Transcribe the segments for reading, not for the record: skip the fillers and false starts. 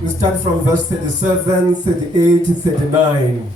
We start from verse 37, 38, 39.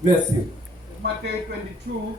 Matthew. Matthew 22,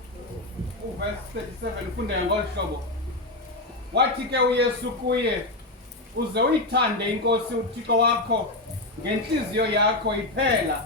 verse 37, funda ngolu hlobo. Wathi ke uYesu kuye, uze uyithande inkosi uThixo wakho ngenhliziyo yakho iphela,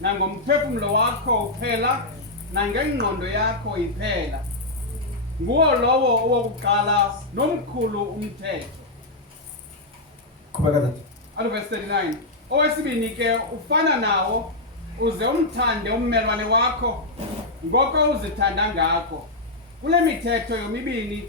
nangomphefumulo wakho uphela, nangengqondo yakho iphela. Nguwo lowo owokuqala nomkhulu umthetho. Qhubeka nje. Alo verse 39. Owesibini ke ufana nawo, uze umthande ummelwane wakho ngoko uzithanda ngakho. Kule mithetho yomibini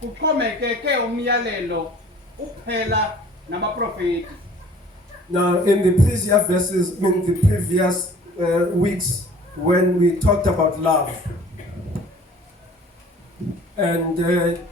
kuxhomekeke umyalelo uphela namaprofeti. Now, in the previous verses, in the previous weeks, when we talked about love and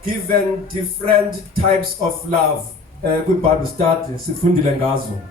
given different types of love, good Bible study, sifundile ngazo.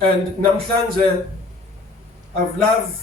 And namhlanje I've loved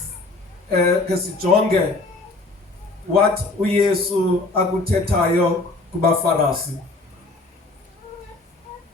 kesijonge what uYesu akuthethayo kubaFarisi.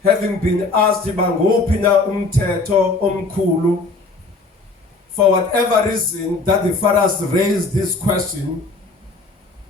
Having been asked banguphi na umthetho omkhulu, for whatever reason that the Pharisees raised this question,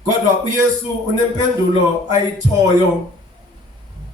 kodwa uYesu unempendulo ayithoyo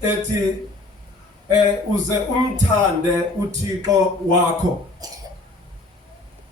ethi uze umthande uThixo wakho,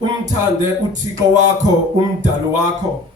umthande uThixo wakho umdali wakho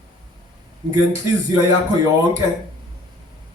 ngenhliziyo yakho yonke,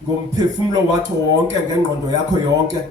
ngomphefumulo wakho wonke, ngengqondo yakho yonke,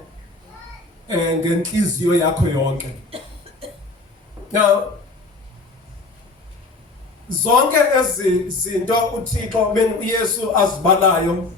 ngenhliziyo yakho yonke. Now, zonke ezinto uThixo uYesu azibalayo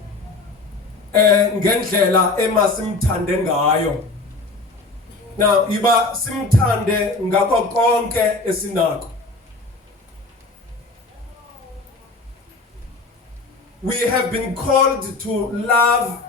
ngendlela emasimthande ngayo. Now, iba simthande ngakho konke esinako. We have been called to love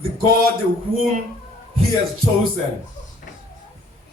the God whom He has chosen.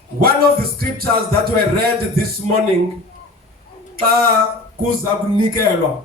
One of the scriptures that were read this morning, xa kuza kunikelwa,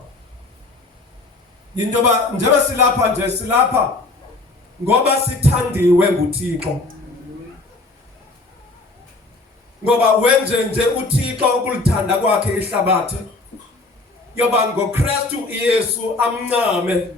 yintoba njengoba silapha nje silapha ngoba sithandiwe nguThixo. Ngoba wenje nje uThixo ukulithanda kwakhe ihlabathi, yoba ngoKristu uYesu amncame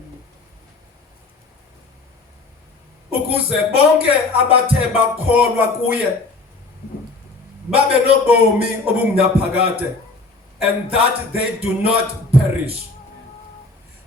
ukuze bonke abathe bakholwa kuye babe nobomi obungaphakade, and that they do not perish.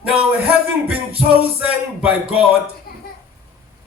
Now, having been chosen by God,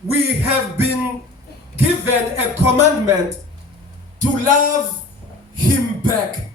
we have been given a commandment to love Him back.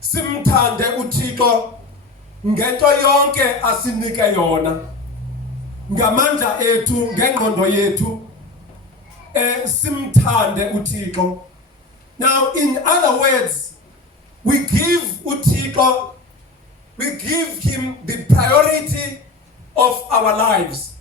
Simthande uThixo ngento yonke asinike yona, ngamandla ethu, ngengqondo yethu, simthande uThixo. Now, in other words, we give uThixo, we give Him the priority of our lives,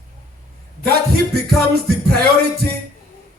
that He becomes the priority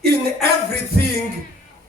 in everything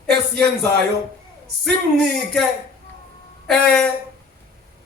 esiyenzayo. Simnike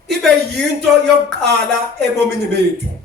ibe yinto yokuqala ebomini bethu,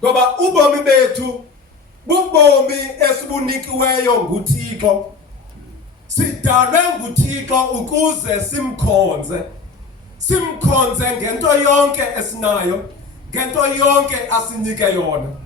ngoba ubomi bethu bubomi esibunikiweyo nguThixo. Sidalwe nguThixo ukuze simkhonze ngento yonke esinayo, ngento yonke asinike yona.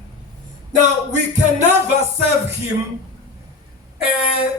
Now, we can never serve Him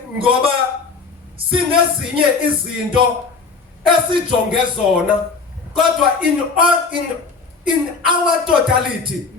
ngoba sinezinye izinto esijonge zona, kodwa in our totality,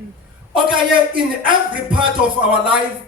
okanye in every part of our life,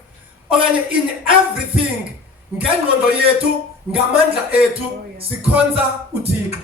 okanye in everything, ngengqondo yethu, ngamandla ethu, sikhonza uThixo.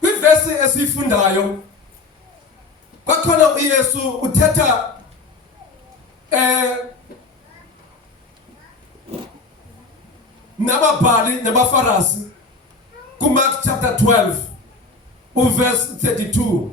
Kwivesi esifundayo kwakhona uYesu uthetha nababhali nabaFarisi kuMark chapter 12 uverse 32.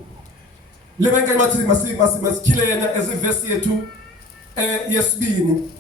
Lebenke masikhile yena ezivesi yethu yesibini.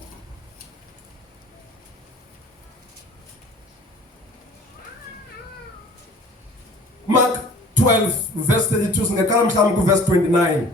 12 verse 32 singaqala mhlawumbe ku verse 29,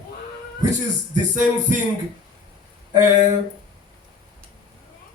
which is the same thing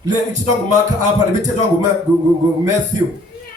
le ithethwa nguMark apha lebithethwa nguMatthew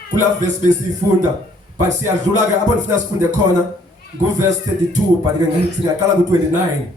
kula verse besifunda, but siyadlula ke apho ndifuna sifunde khona ku verse 32, but ke ngingaqala ku 29.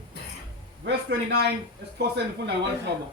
Verse 29 esixhoseni ufunda ngalo hlobo.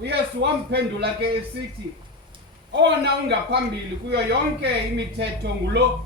uYesu wamphendula ke esithi, ona ungaphambili kuyo yonke imithetho ngulo,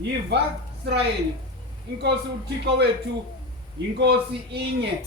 yiva Israyeli, inkosi uThixo wethu yinkosi inye,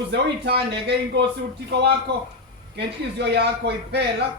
uze uyithande ke inkosi uThixo wakho ngenhliziyo yakho iphela,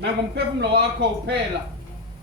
nangomphefumulo wakho uphela,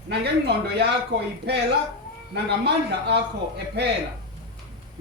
nangengqondo yakho iphela, nangamandla akho ephela.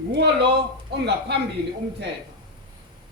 Nguwo lo ongaphambili umthetho.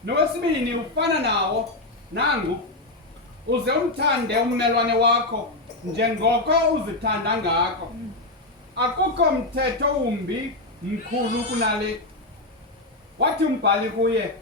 Nowesibini ufana nawo, nangu, uze umthande ummelwane wakho njengoko uzithanda ngakho. Akukho mthetho umbi mkhulu kunale. Wathi umbhali kuye,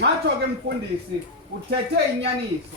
ngatsho ke mfundisi, uthethe inyaniso,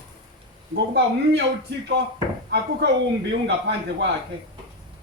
ngokuba umnye uThixo akukho umbi ungaphandle kwakhe,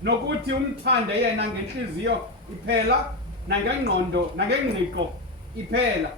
nokuthi umthande yena ngenhliziyo iphela, nangengqondo nangengqiqo iphela,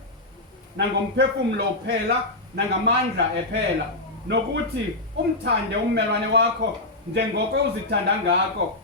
nangomphefumulo uphela, nangamandla ephela, nokuthi umthande ummelwane wakho njengoko uzithanda ngakho,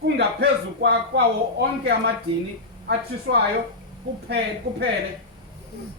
kungaphezu kwawo onke amadini athiswayo kuphele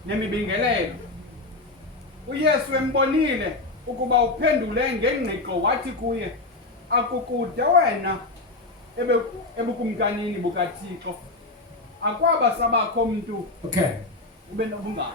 nemibingelelo. uYesu embonile ukuba uphendule ngengqiqo wathi kuye, akukude wena ebukumkanini bukaThixo, akwaba sabakho mntu. Okay. Ube nobungane.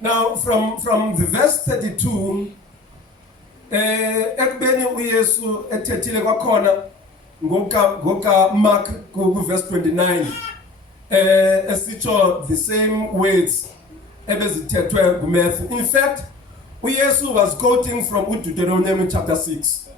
Now from the verse 32, ekubeni uYesu ethethile kwakhona ngoka Mark ku verse 29, esitsho the same words ebezithethwe nguMatthew. In fact, uYesu was quoting from Deuteronomy chapter 6.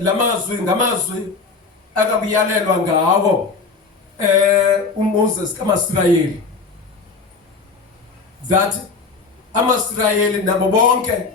Lamazwi ngamazwi akabuyalelwa ngawo uMoses kaMasrayeli, that amasrayeli nabo bonke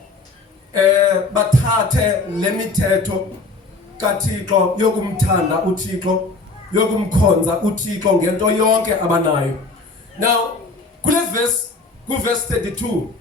bathathe lemithetho kaThixo yokumthanda uThixo, yokumkhonza uThixo ngento yonke abanayo. Now kule verse ku verse 32,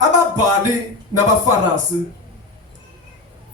ababhali nabafarisi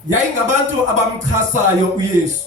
yayingabantu abamchasayo uYesu,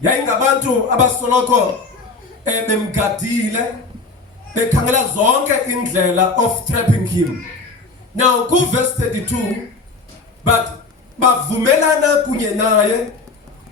yayingabantu abasoloko bemgadile bekhangela zonke indlela of trapping him. Now ku verse 32, but bavumelana kunye naye,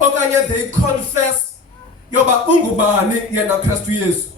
okanye they confess yoba ungubani yena Kristu Yesu.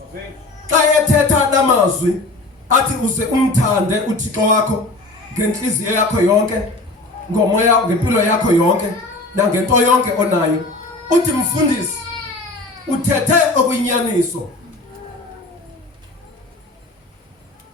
Xa ethetha lamazwi athi uze umthande uThixo wakho ngenhliziyo yakho yonke, ngomoya, ngempilo yakho yonke, nangento yonke onayo, uthi mfundisi uthethe okuyinyaniso.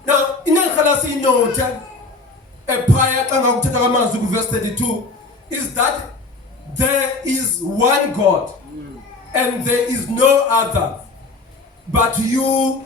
Now inengikhala siyinote ephaya xa ngakuthetha kwamazwi ku verse 32 is that there is one God and there is no other but you,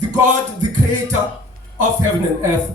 the God, the creator of heaven and earth.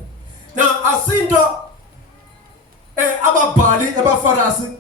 Now asinto ababhali abafarisi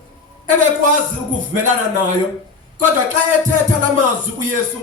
ebekwazi ukuvumelana nayo, kodwa xa ethetha lamazwi kuYesu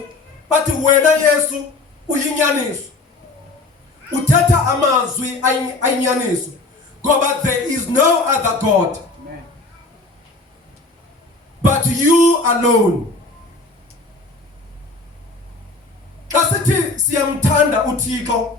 bathi wena Yesu uyinyaniso, uthetha amazwi ayinyaniso, ngoba there is no other God. Amen. But you alone. Xa sithi siyamthanda uThixo,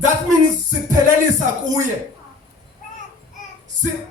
that means siphelelisa kuye,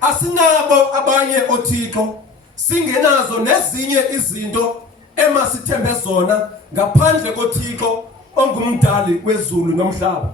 asinabo abanye oThixo, singenazo nezinye izinto emasithembe zona ngaphandle koThixo ongumdali wezulu nomhlaba.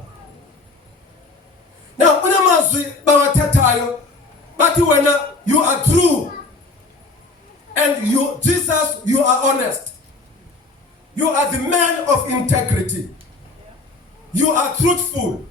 Now unamazwi bawathethayo bathi wena you are true, and you Jesus you are honest, you are the man of integrity, you are truthful,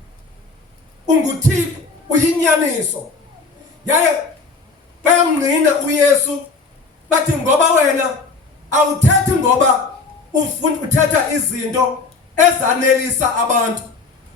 unguThixo uyinyaniso. Yaye bayamngqina uYesu bathi ngoba wena awuthethi ngoba uthetha izinto ezanelisa abantu,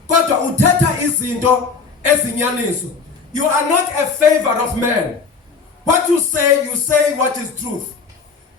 kodwa uthetha izinto ezinyaniso. You are not a favor of man. What you say what is truth.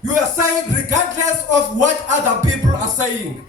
You are saying regardless of what other people are saying.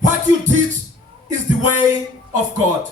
What you teach is the way of God.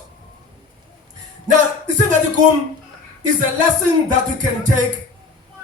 Now, Isengadikum is a lesson that you can take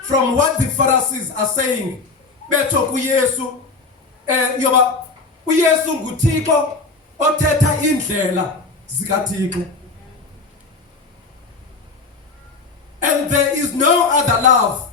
from what the Pharisees are saying. Beto kuYesu, yoba uYesu nguThixo othetha indlela zikaThixo. And there is no other love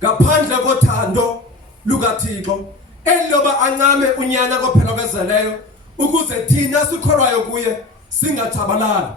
ngaphandle kothando lukaThixo eloba ancame unyana kophela kwezeleyo ukuze thina sikholwayo kuye singathabalali.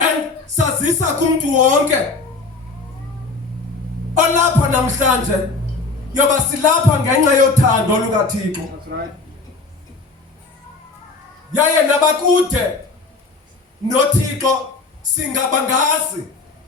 And sazisa kumuntu wonke olapha namhlanje yoba silapha ngenxa yothando lukaThixo. That's right. Yaye nabakude noThixo singabangazi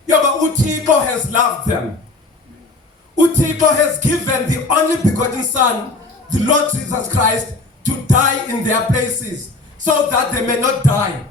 yoba uThixo has loved them. uThixo has given the only begotten Son, the Lord Jesus Christ, to die in their places so that they may not die.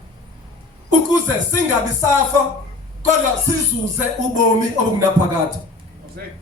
Ukuze singabi safa kodwa sizuze ubomi obungaphakathi. That's it.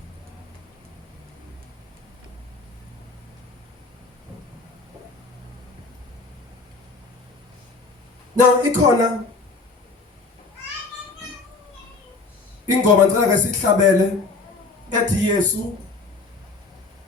Now ikhona ingoma ngicela ke sihlabele ethi Yesu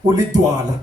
ulidwala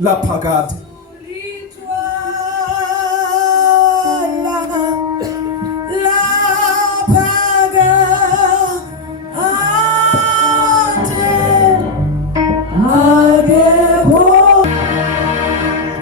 laphakathi.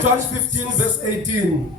John 15 verse 18.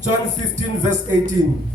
John 15 verse 18.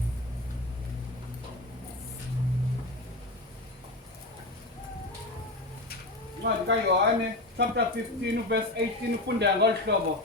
Incwadi kaYohane chapter 15 verse 18 ufunda ngolu hlobo.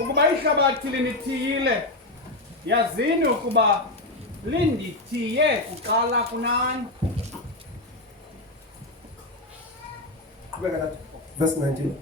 Ukuba ihlabathi linithiyile, yazini ukuba lindithiye kuqala kunani. Qhubeka nathi. Verse 19.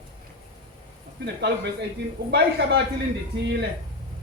Aphinde kuqala verse 18. Ukuba ihlabathi lindithiyile,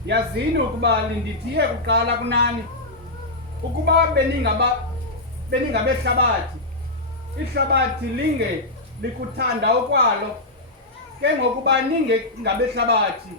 yazini ukuba lindithiye kuqala kunani. Ukuba beningabehlabathi, ihlabathi linge likuthanda okwalo, ke ngokuba ningabehlabathi,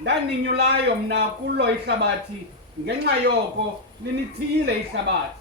ndaninyulayo mna kulo ihlabathi, ngenxa yoko linithiyile ihlabathi.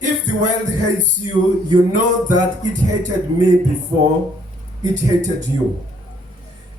If the world hates you, you know that it hated me before it hated you.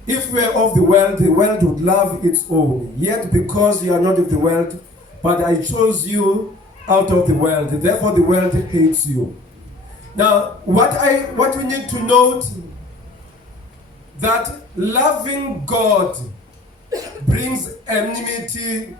If we are of the world would love its own. Yet because you are not of the world, but I chose you out of the world, therefore the world hates you. Now, what we need to note, that loving God brings enmity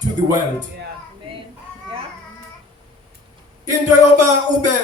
to the world. Yeah. Amen. Yeah. Into yoba ube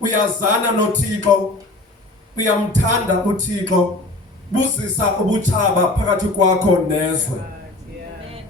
uyazana noThixo, uyamthanda uThixo, buzisa ubuthaba phakathi kwakho nezwe. Yeah.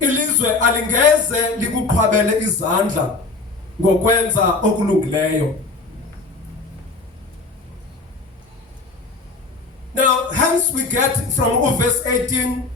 Ilizwe alingeze likuqhwabele izandla ngokwenza okulungileyo. Now, hence we get from verse 18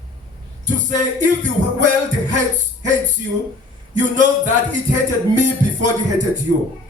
to say, if the world hates you, you know that it hated me before it hated you.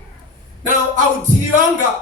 Now, awuthiyanga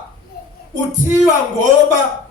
uthiywa ngoba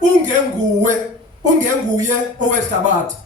ungenguye owehlabathi.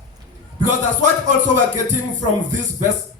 Because that's what also we're getting from this verse,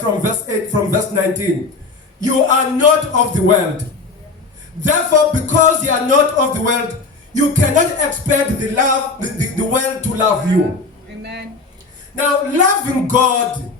from verse 19. You are not of the world. Therefore, because you are not of the world, you cannot expect the world to love you. Amen. Now, loving God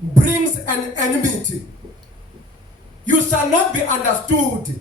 brings an enmity. You shall not be understood.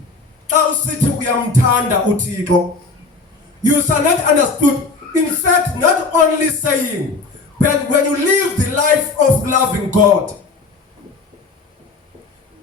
You shall not understood. In fact, not only saying, but when you live the life of loving God.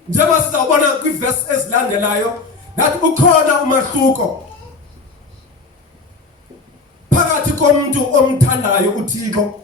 Njengoba sizawubona kwiverse ezilandelayo that ukhona umahluko phakathi komuntu omthandayo uThixo,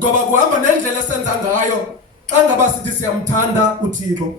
ngoba kuhamba nendlela esenza ngayo xa ngaba sithi siyamthanda uThixo.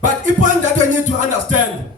But ipoint that we need to understand,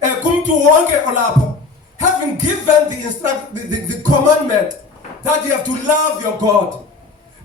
kumuntu wonke olapha having given the commandment that you have to love your God.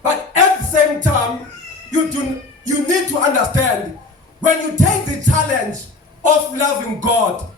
But at the same time, you need to understand, when you take the challenge of loving God,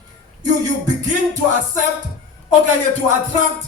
you begin to accept, okay, to attract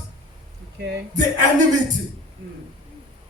the enmity,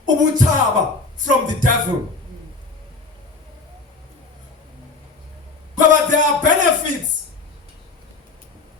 ubuthaba, from the devil. But there are benefits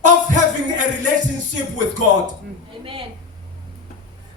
of having a relationship with God. Amen.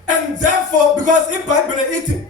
And therefore, because in Bible it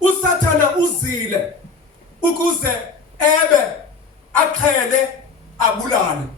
uSathana uzile ukuze ebe aqhele abulale.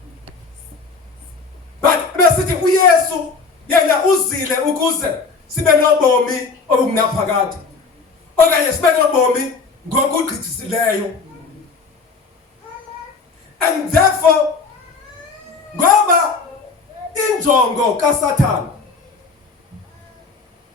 But besithi uYesu yena uzile ukuze sibe nobomi obungaphakade. Okanye sibe nobomi ngokugqithisileyo. And therefore, ngoba injongo kaSathana,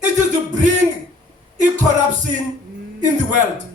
it is to bring corruption in the world.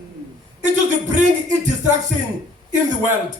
It is to bring destruction in the world.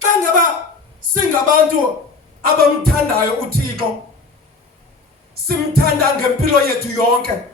Xa ngaba singabantu abamthandayo uThixo, simthanda ngempilo yethu yonke,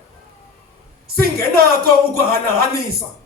singenako ukuhanahanisa,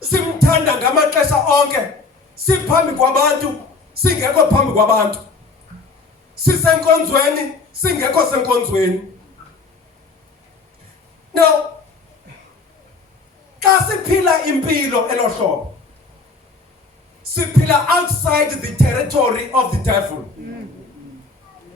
simthanda ngamaxesha onke, siphambi kwabantu singekho phambi kwabantu, sisenkonzweni singekho senkonzweni. Now, xa siphila impilo elohlobo, siphila outside the territory of the devil.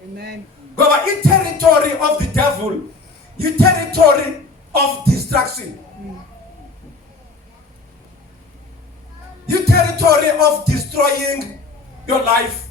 Amen. Ngoba i-territory of the devil, yi-territory of destruction. Yi-territory of destroying your life.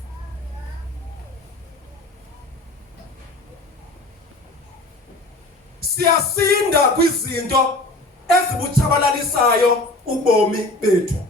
Siyasinda kwizinto ezibutshabalalisayo ubomi bethu.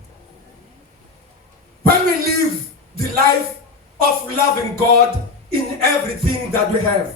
When we live the life of loving God in everything that we have,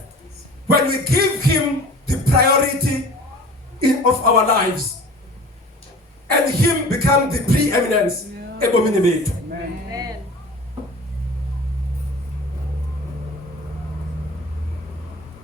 when we give Him the priority of our lives, and Him become the preeminence ebomini bethu. Amen.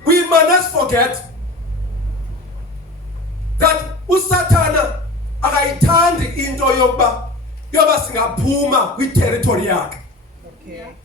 We must not forget that uSathana akayithandi into yoba singaphuma kwi-territory yakhe. Okay.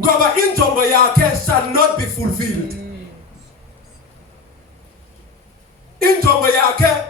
Ngoba injongo yakhe shall not be fulfilled. Injongo yakhe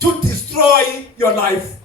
to destroy your life.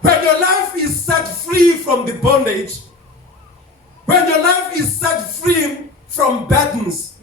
When your life is set free from the bondage, when your life is set free from burdens,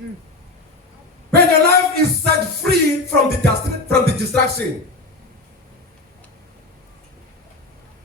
when your life is set free from the distraction,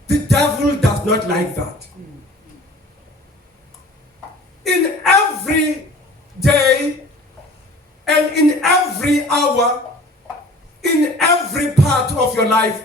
the devil does not like that. In every day and in every hour, in every part of your life,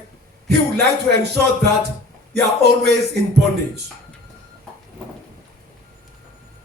he would like to ensure that you are always in bondage.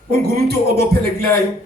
Ungumntu obophelekileyo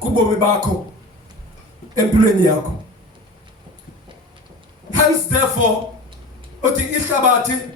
kubomi bakho, empilweni yakho. Hence therefore, uthi ihlabathi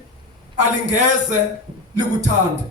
alingeze likuthande.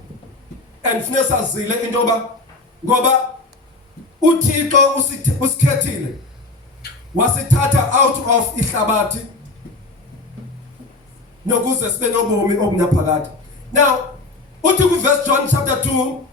And funeka sazile into yoba ngoba uThixo usikhethile wasithatha out of ihlabathi nokuze sibe nobomi obunaphakade. Now, uthi ku-verse John chapter 2,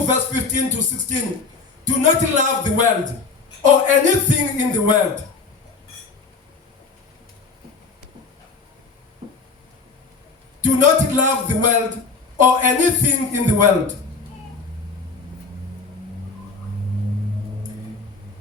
verse 15 to 16, do not love the world or anything in the world. Do not love the world or anything in the world.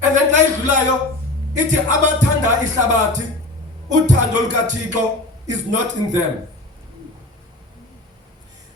And then xa idlulayo ithi abathanda ihlabathi uthando lukaThixo is not in them.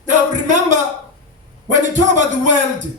Now remember, when you talk about the world,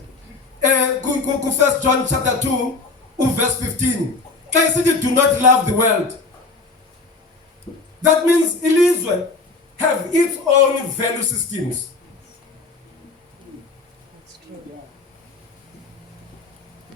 go 1 John chapter 2, verse 15. Xa isithi do not love the world, that means ilizwe have its own value systems.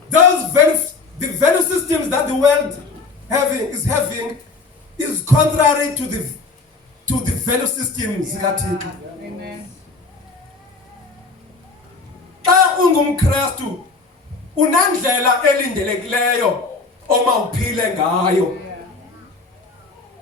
Those values, the value systems that the world is contrary to the value system zikaThixo. Amen. Xa ungumKristu unandlela elindelekileyo oma uphile ngayo.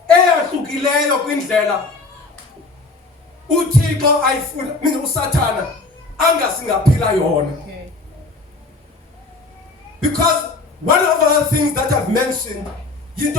Eyahlukileyo kwindlela uThixo ayifuna mina uSathana angasingaphila yona. Okay. Because one of the things that I've mentioned, the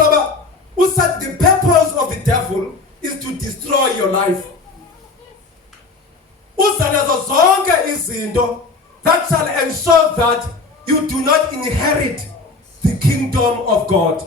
purpose of the devil is to destroy your life. Uzanazo zonke izinto that shall ensure that you do not inherit the kingdom of God.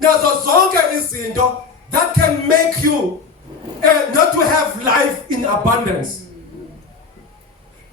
Nazo zonke izinto that can make you not to have life in abundance.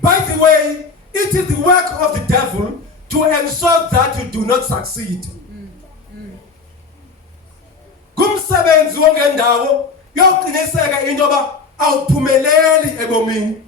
By the way, it is the work of the devil to ensure that you do not succeed. Kumsebenzi wongendawo yoqiniseka into yoba awuphumeleli ebomini.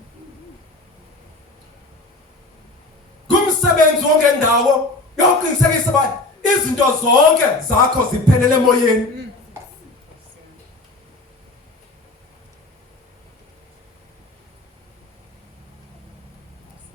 Kumsebenzi wongendawo yoqinisekisa uba izinto zonke zakho ziphelele emoyeni.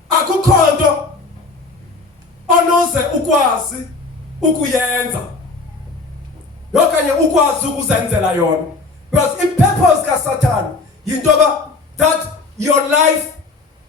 Akukho nto onoze ukwazi ukuyenza okanye ukwazi ukuzenzela yona, because impurpose kaSatan yinto yoba that your life,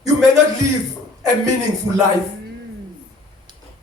you may not live a meaningful life.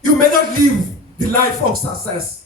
You may not live the life of success.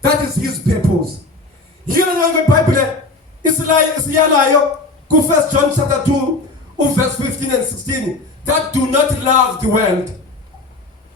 That is his purpose. Here in the Bible isiyalayo ku 1 John chapter 2 verse 15 and 16 that do not love the world.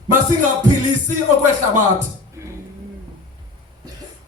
Masingaphilisi okwehlabathi.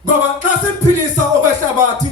Ngoba xa siphilisa okwehlabathi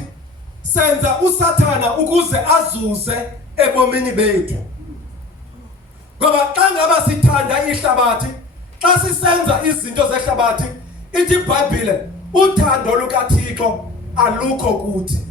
senza uSathana ukuze azuze ebomini bethu. Ngoba xa ngaba sithanda ihlabathi, xa sisenza izinto zehlabathi, ithi iBhayibhile uthando lukaThixo alukho kuthi.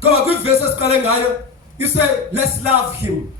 Ngoba kwivesi esiqale ngayo, you say let's love him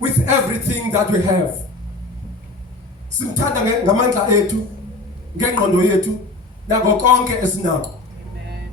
with everything that we have. Simthanda ngamandla ethu, ngengqondo yethu, nako konke esinako. Amen.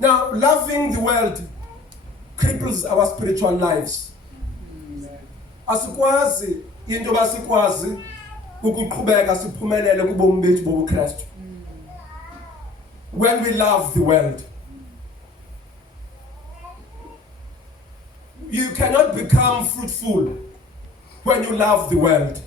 Now, loving the world cripples our spiritual lives. Asikwazi into basikwazi ukuqhubeka siphumelele kubomi bethu bobuKristu when we love the world. You cannot become fruitful when you love the world.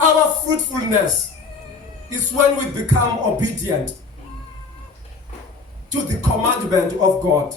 Our fruitfulness is when we become obedient to the commandment of God.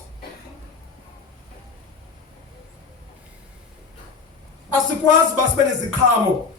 Asikwazi basibe neziqhamo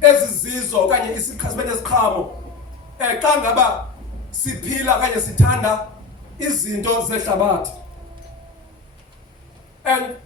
ezizizo okanye isibe neziqhamo xa ngaba siphila okanye sithanda izinto zehlabathi. And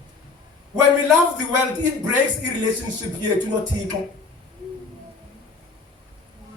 when we love the world, it breaks a relationship here to noThixo.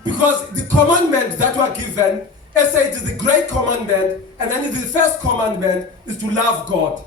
Because the commandment that we are given, I say it is the great commandment, and then the first commandment is to love God.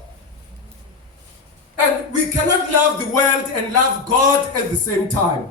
And we cannot love the world and love God at the same time.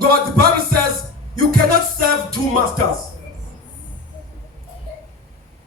God, the Bible says, you cannot serve two masters.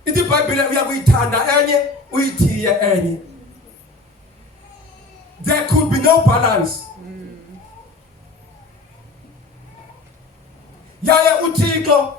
In the Bible, we are uyithanda enye, uyithiye enye. There could be no balance. Yaya uThixo,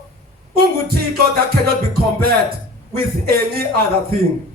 unguThixo that cannot be compared with any other thing.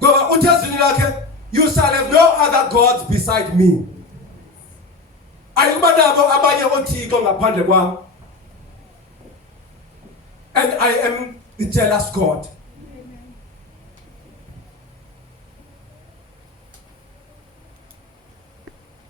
Ngoba uthezini lakhe, you shall have no other gods beside me. Ayikuba nabo abanye oThixo ngaphandle kwami. And I am the jealous God.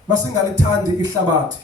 Masingalithandi ihlabathi.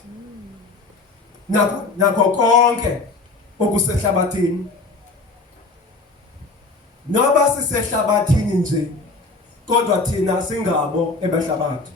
Nakho konke okusehlabathini. Noba sisehlabathini nje, kodwa thina singabo ebehlabathi.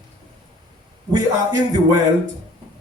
we are in the world,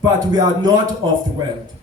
but we are not of the world.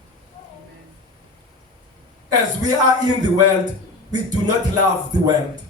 As we are in the world, we do not love the world.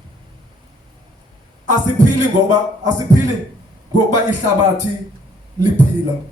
Asiphili ngoba ihlabathi liphila.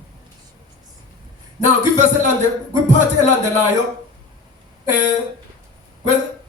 Now kwiphathi elandelayo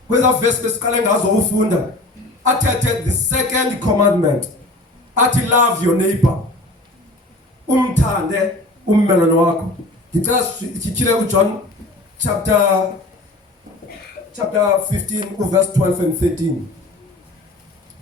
kweza verse besiqale ngazo ufunda athethe the second commandment athi love your neighbor. Umthande ummelwane wakho. Ngicela sikhile uJohn chapter 15 verse 12 and 13.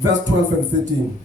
Verse 12 and 13.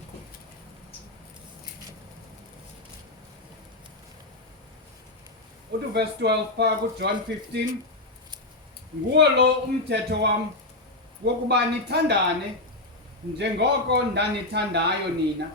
Uthi verse 12 phaa kuJohn 15. Nguwo lo umthetho wam wokuba nithandane njengoko ndanithandayo nina.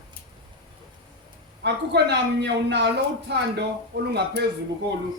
Akukho namnye unalo uthando olungaphezulu kolu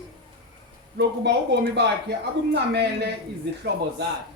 lokuba ubomi bakhe abunqamele izihlobo zakhe.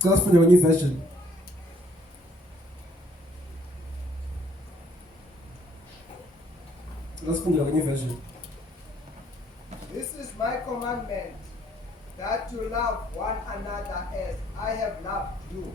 That's from the new version. That's from the new version. This is my commandment, that you love one another as I have loved you.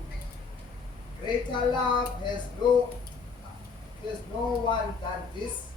Greater love has no one than this,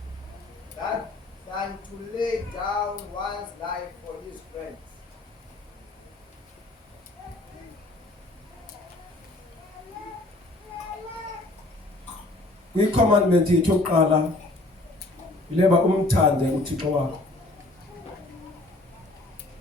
than to lay down one's life for his friends. Commandment yethu yokuqala ileba umthande uThixo wakho.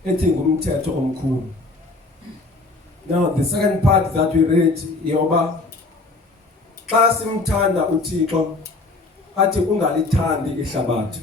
Ethi ngumthetho omkhulu. Now the second part that we read yoba xa simthanda uThixo athi ungalithandi ihlabathi.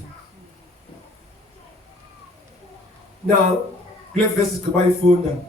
Now kule verse sibayifunda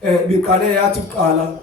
biqale yathi uqala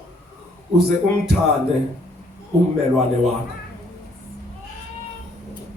uze umthande ummelwane wakho.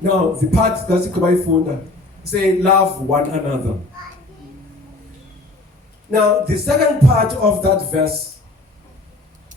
Now the part that sibayifunda say love one another. Now the second part of that verse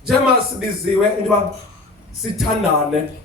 njengoba sibiziwe into sithandane,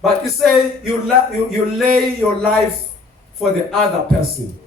but you say you lay your life for the other person.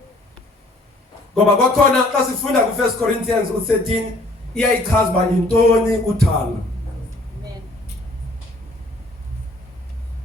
Ngoba kwakhona xa sifunda ku 1 Corinthians 13 iyayichaza intoni uthando.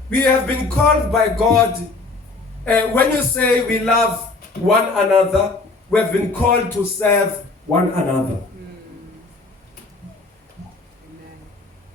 We have been called by God, when you say we love one another, we have been called to serve one another.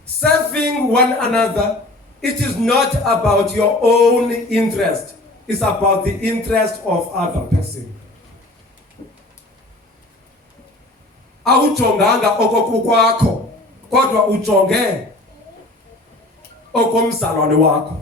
Serving one another, it is not about your own interest, it's about the interest of other person. Awujonganga okokukwakho kodwa ujonge okomzalwane wakho.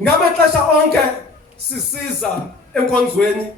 Ngamaxesha onke sisiza enkonzweni,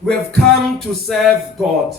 we have come to serve God.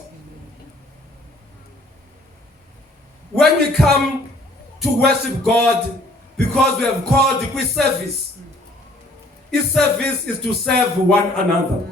When we come to worship God, because we have called the service, His service is to serve one another.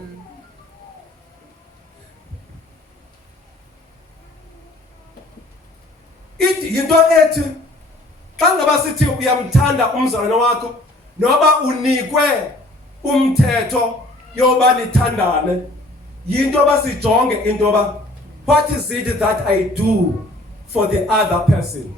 Yinto ethi xa ngaba sithi uyamthanda umzalwane wakho noba unikwe umthetho yoba nithandane, yinto basijonge into ba what is it that I do for the other person.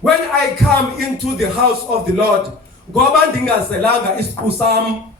When I come into the house of the Lord, ngoba ndingazelanga isiqu sam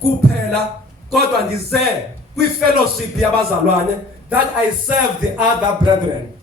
kuphela kodwa ndize kwi fellowship yabazalwane, that I serve the other brethren.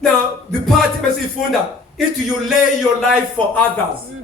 Now, the part besifunda, it you lay your life for others.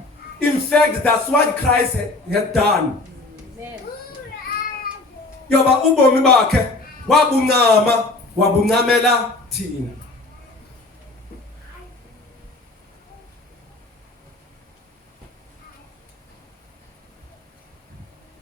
In fact, that's what Christ had done. Yoba ubomi bakhe wabungamela thina.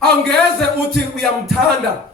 Angeze uthi uyamthanda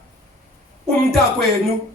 umntakwenu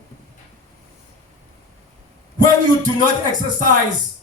when you do not exercise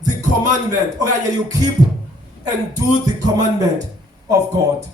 the commandment, or you keep and do the commandment of God.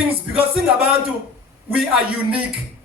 things because singabantu we are unique.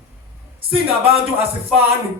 Singabantu asifani.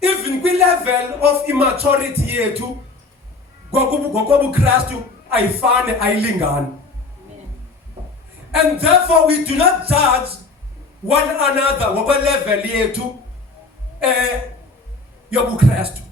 Even kwi level of immaturity yethu ngokubu Kristu ayifane ayilingani. And therefore we do not judge one another ngokwe level yethu yobu Kristu.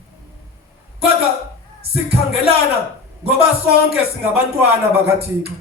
Kodwa sikhangelana ngoba sonke singabantwana bakaThixo.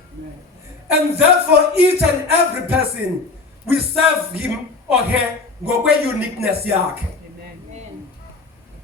And therefore each and every person we serve him or her ngokwe uniqueness yakhe. Amen.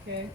Okay.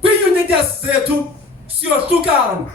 Kwi-uniqueness zethu siyohlukana.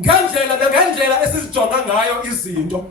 Ngendlela esizijonga ngayo izinto.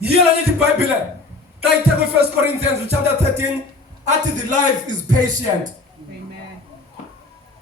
Yile lithi iBhayibhile xa ithe kwi-1 Corinthians chapter 13 athi the life is patient. Amen.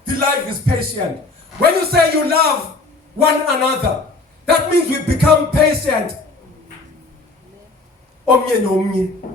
The life is patient. When you say you love one another, that means we become patient. Omnye nomnye.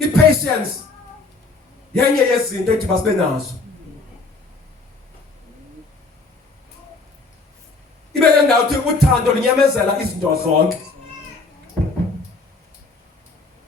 I-patience yenye yezinto ethi masibe nazo. Ibe nendawo uthi uthando linyamezela izinto zonke.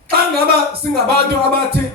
Xa ngaba singabantu abathi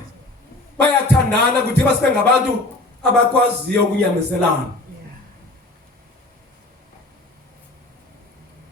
bayathandana kuthi basibe ngabantu abakwaziyo ukunyamezelana.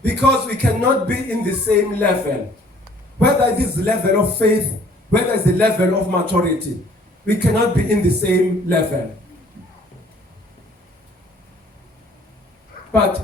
Because we cannot be in the same level. Whether it is the level of faith, whether it's the level of maturity, we cannot be in the same level. But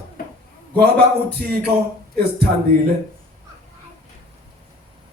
ngoba uThixo esithandile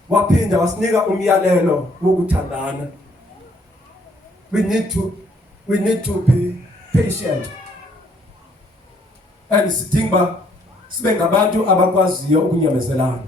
waphinda wasinika umyalelo wokuthandana. We need to be patient. And sidinga sibe ngabantu abakwaziyo ukunyamezelana.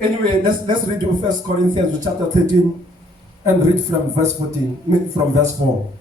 Anyway, let's read 1 Corinthians chapter 13 and read from verse 14, from verse 4.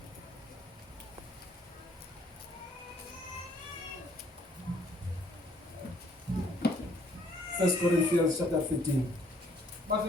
First Corinthians chapter 13.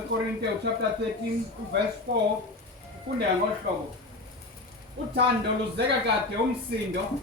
Corinthians chapter 13 verse 4 ufunda ngohlobo. Uthando luzeka kade umsindo,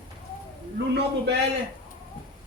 lunobubele.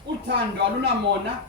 Uthando alunamona.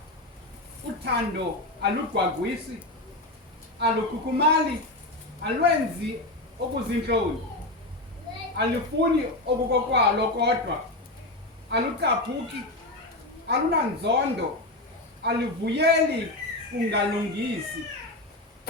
Uthando alugwagwisi. Alukhukhumali. Alwenzi okuzinhloni. Alufuni okukokwalo kodwa. Alukaphuki. Alunanzondo. Alivuyeli kungalungisi.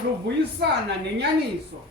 Luvuyisana nenyaniso.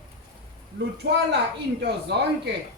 Luthwala into zonke.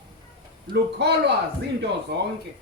Lukholwa zinto zonke.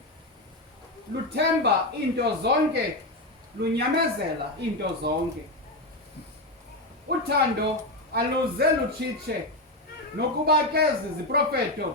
Luthemba into zonke. Lunyamezela into zonke. Uthando aluze lutshiche. Nokuba ke ziprofeto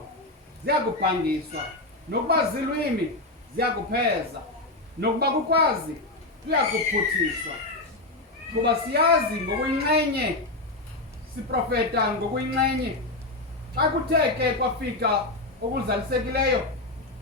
ziyakuphangiswa. Nokuba zilwimi ziyakupheza. Nokuba kukwazi kuyakuphuthiswa. Kuba siyazi ngokuyinxenye, siprofeta ngokuyinxenye. Xa kutheke kwafika okuzalisekileyo,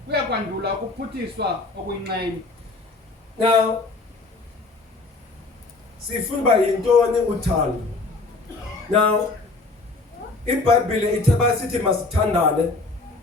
kuyakwandula ukuphuthiswa okuyinxenye. Now, sifuna uba yintoni uthando. Now, iBhayibhile ithi basithi masithandane,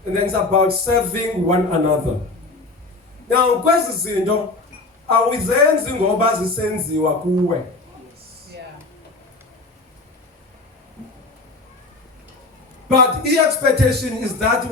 and then it's about serving one another. Now, kwezi zinto awizenzi ngoba zisenziwa kuwe. But the expectation is that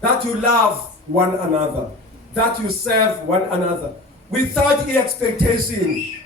that you love one another, that you serve one another, without the expectation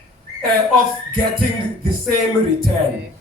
of getting the same return.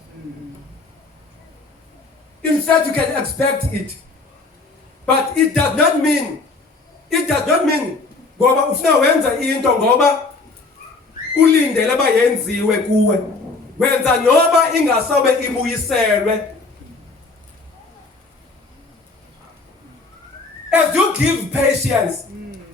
In fact, you can expect it, but it does not mean ngoba ufuna wenza into ngoba ulindele bayenziwe kuwe. Wenza noba ingasobe ibuyiselwe. As you give patience,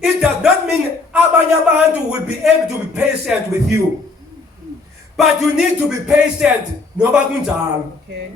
it does not mean abanye abantu will be able to be patient with you. But you need to be patient noba kunjalo. Okay.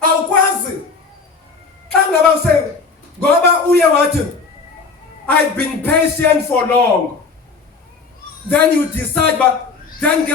Awukwazi xa ngaba use ngoba uye wathi I've been patient for long. then you decide, but then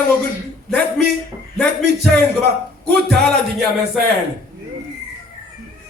let me change. Kudala ndinyamezele.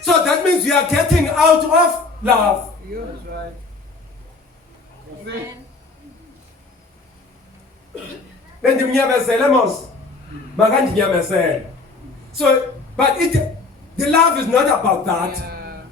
So that means you are getting out of love. That's right. Bendimnyamezele mos. Makandinyamezele. So, but the love is not about that. Yeah.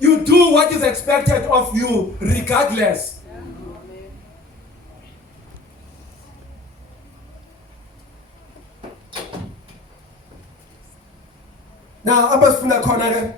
You do what is expected of you regardless. Now, abasifuna khona ke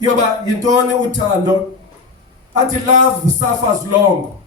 yoba yintoni uthando athi love suffers long.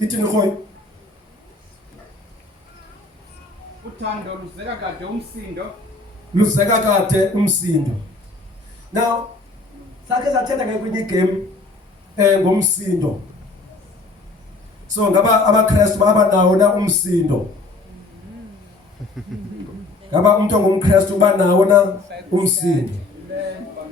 Ithini khoyi? Uthando luzeka kade umsindo. Luzeka kade umsindo. Now, sakhe sathetha kwenye game ngomsindo. So ngaba abaKristu baba nawo umsindo. Ngaba umuntu ongumKristu banawo na umsindo.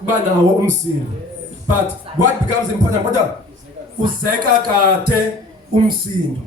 Banawo umsindo. But what becomes important, kodwa uzeka kade umsindo.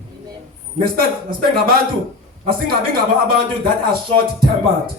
Nesibe ngabantu asingabi abantu that are short tempered.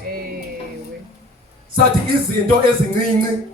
Sathi izinto ezincinci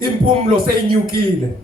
impumlo seyinyukile.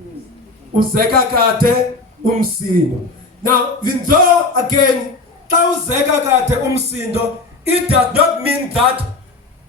Uzeka kade umsindo. Now, though again, xa uzeka kade umsindo, it does not mean that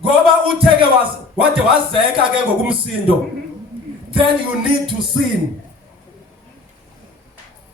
ngoba utheke wade wazeka ke ngokumsindo, then you need to sin.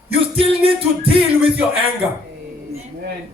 You still need to deal with your anger. Amen.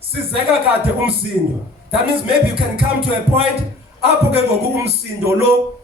Sizeka kade umsindo. That means maybe you can come to a point apho ke ngoku umsindo lo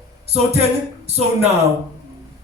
so now.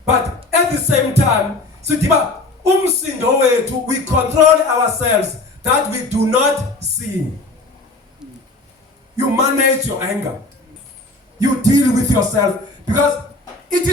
But at the same time, sidiba umsindo wethu, we control ourselves that we do not sin. You manage your anger. You deal with yourself because it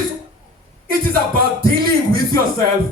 is about dealing with yourself.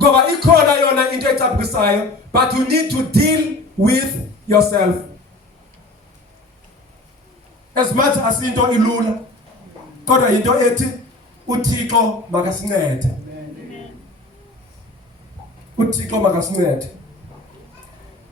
Ngoba ikhona yona into ecaphukisayo, but you need to deal with yourself. As much as into ilula, kodwa into ethi uThixo makasincede. uThixo makasincede.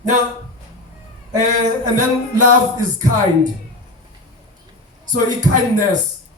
Now, and then love is kind. So kindness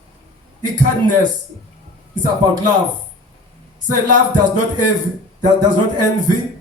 is about love. Say love does not envy.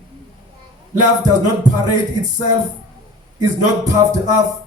Love does not parade itself. Is not puffed up.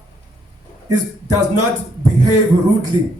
Does not behave rudely.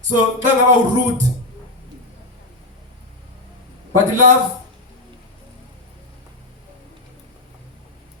So talk about rude. But love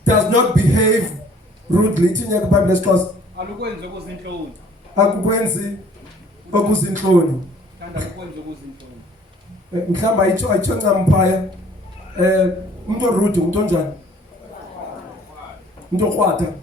does not behave rudely. Ithini yakubhayibhile lesixhosa? Alukwenzi okuzinhloni. Akukwenzi okuzinhloni. Thanda ukwenza okuzinhloni. Mhlamba ayitsho ncam phaya. Umuntu orude umuntu onjani? Umuntu okrwada.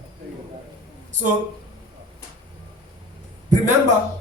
So remember,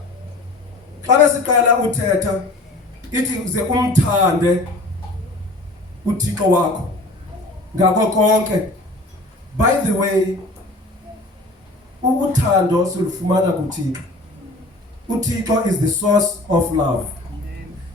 xa besiqala uthetha ithi uze umthande uThixo wakho ngakho konke. By the way, uthando silufumana kuThixo. uThixo is the source of love.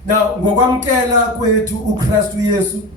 Now, ngokwamkela kwethu uKristu Yesu,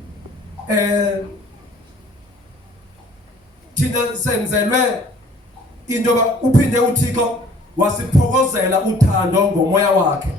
thina senzelwe into ba uphinde uThixo wasiphokozela uthando ngomoya wakhe.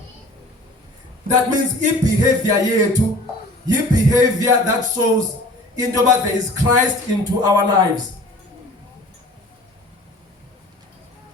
That means behavior yethu, behavior that shows into ba there is Christ into our lives.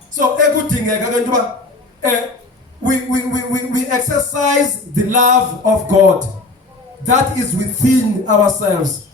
So ekudingeka ke into ba we exercise the love of God that is within ourselves.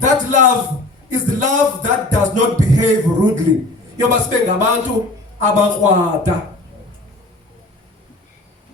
That love is the love that does not behave rudely. Yoba sibe ngabantu abakrwada.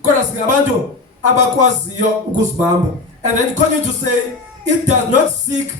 Kodwa singabantu abakwaziyo ukuzibamba. And then continue to say it does not seek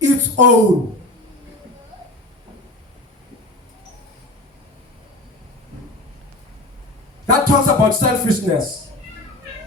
its own. That talks about selfishness.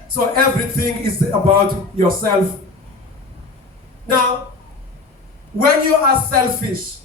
So everything is about yourself. Now, when you are selfish,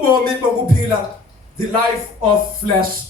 ubomi bokuphila the life of flesh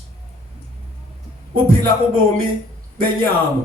uphila ubomi benyama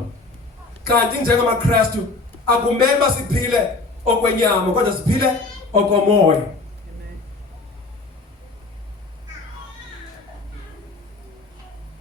kanti njengamaKristu akumele basiphile okwenyama kodwa siphile okomoya.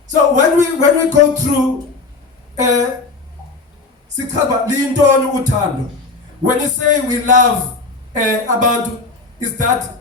So when we go through sichaba lintoni uthando, when you say we love abantu, is that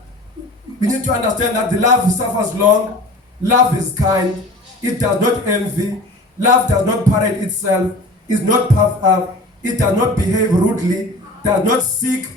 we need to understand that the love suffers long, love is kind, it does not envy, love does not parade itself, is not puffed up, it does not behave rudely, does not seek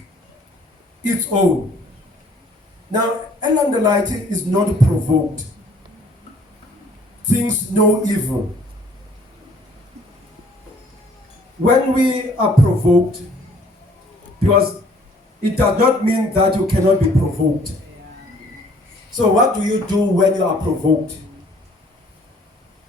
its own. Now, elandelaiti is not provoked, thinks no evil. When we are provoked, because it does not mean that you cannot be provoked. So what do you do when you are provoked?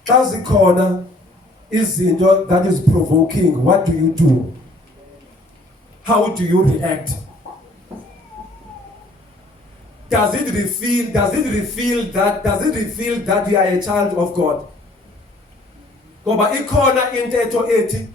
Xa zikhona izinto that is provoking, what do you do? How do you react? Does it reveal that you are a child of God? Ngoba ikhona intetho ethi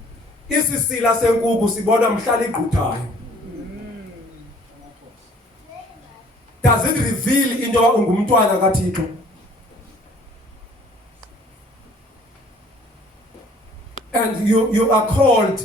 isisila senkukhu sibona mhlala igquthayo. Does it reveal into ungumntwana kaThixo? And you are called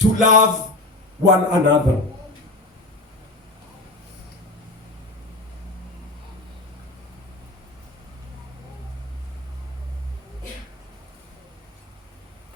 to love one another.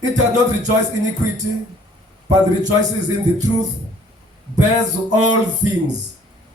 It does not rejoice in iniquity, but rejoices in the truth, bears all things.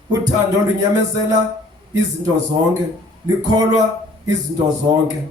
Uthando lunyamezela izinto zonke, likholwa izinto zonke.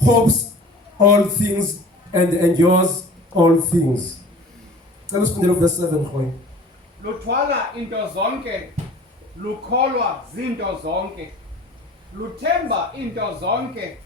Hopes all things and endures all things. Let's finish verse 7. Luthwala into zonke, lukholwa zinto zonke, luthemba into zonke,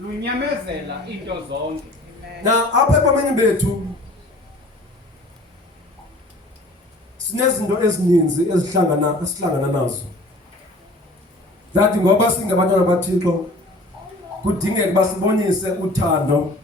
lunyamezela into zonke. Now, apha ebomini bethu sinezinto ezininzi esihlangana nazo. That ngoba singabantwana baThixo kudingeka basibonise uthando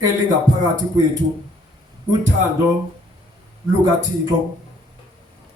elingaphakathi kwethu, uthando lukaThixo,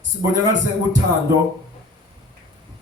sibonakalise uthando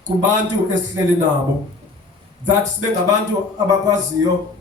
kubantu esihleli nabo, that sibe ngabantu abakwaziyo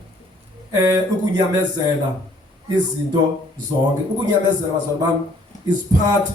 ukunyamezela izinto zonke. Ukunyamezela bazalwane bami is part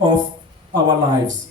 of our lives.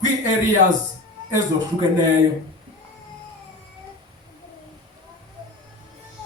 Kwi-areas ezohlukeneyo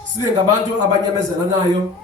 sibe ngabantu abanyamezelanayo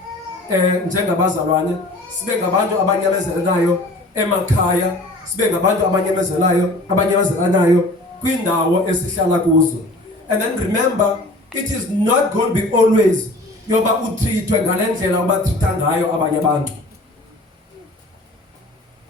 njengabazalwane, sibe ngabantu abanyamezelanayo emakhaya, sibe ngabantu abanyamezelanayo kwindawo esihlala kuzo. And then remember, it is not going to be always yoba utrithwe ngalendlela obatrita ngayo abanye abantu.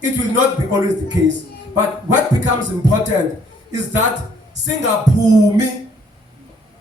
It will not be always the case. But what becomes important is that singaphumi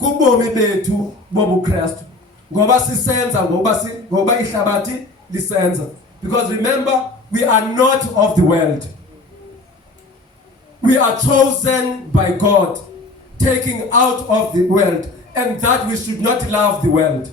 kubomi bethu bobuKristu ngoba sisenza ngoba ihlabathi lisenza. Because remember, we are not of the world. We are chosen by God, taking out of the world, and that we should not love the world.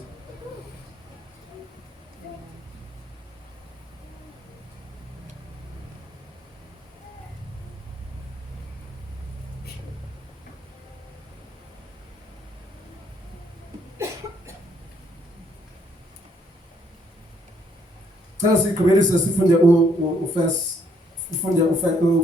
Sifunde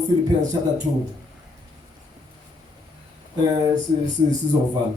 Philippians chapter 2. Sizovala.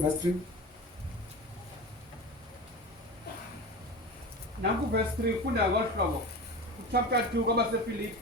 Verse 3. Nanku verse 3 funda ngohlobo. Chapter 2 kwabaseFilipi.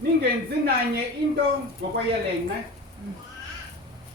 Ningenzi nanye into ngokweyelenqe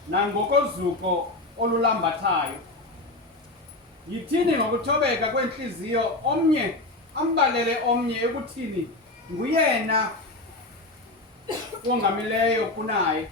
nangokozuko olulambathayo. Yithini ngokuthobeka kwenhliziyo omnye ambalele omnye ekuthini nguyena wongamileyo kunaye.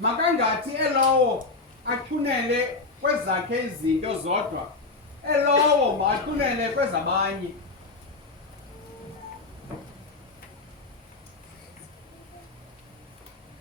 Makangathi elowo aqhunele kwezakhe izinto zodwa, elowo maqhunele kwezabanye.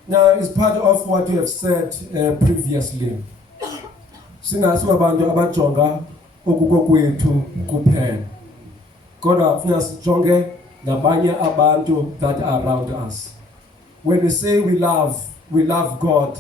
Now, it's part of what we have said previously. Singabantu abajonga okukokwethu kuphela. Kodwa funeka sijonge nabanye abantu that are around us. When we say we love God,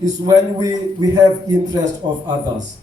is when we have interest of others.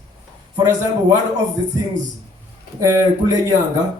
For example, one of the things kule nyanga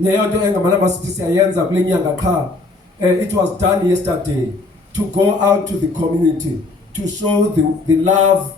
neyonto engamalamba sithi siyayenza kule nyanga qha, it was done yesterday, to go out to the community to show the love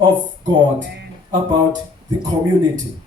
of God about the community.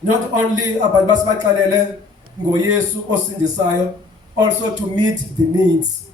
Not only about basibaxelele ngoYesu osindisayo, also to meet the needs.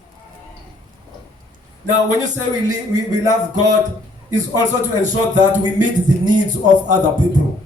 Now, when you say we love God, is also to ensure that we meet the needs of other people.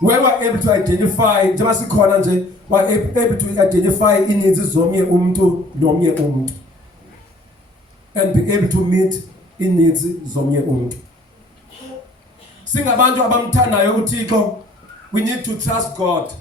When we're able to identify, we're able to identify in needs zomnye umuntu nomnye umuntu, and be able to meet in needs zomnye umuntu. Singabantu abamthandayo uThixo, we need to trust God.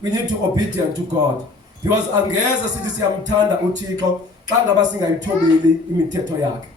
We need to be obedient to God. Because angeze sithi siyamthanda uThixo xa ngaba singayithobeli imithetho yakhe.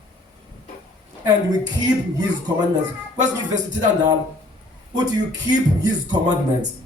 And we keep his commandments. Kwesinye ivesi ithetha njalo. Uthi you keep his commandments.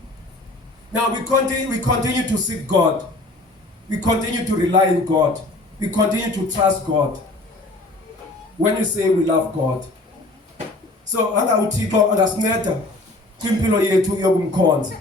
Now we continue to seek God. We continue to rely on God. We continue to trust God. When you say we love God. So anga uThixo angasinceda kwimpilo yethu yokumkhonza.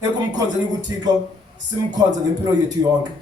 Ekumkhonzeni uThixo simkhonze ngempilo yethu yonke.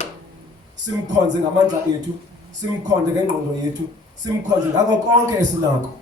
Simkhonze ngamandla ethu, simkhonze ngengqondo yethu, simkhonze ngakho konke esinakho.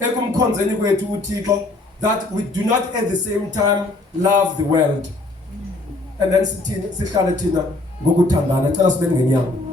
Ekumkhonzeni kwethu uThixo, that we do not at the same time love the world. And then sihlale thina ngokuthandana. Cela sibe ngenyanga.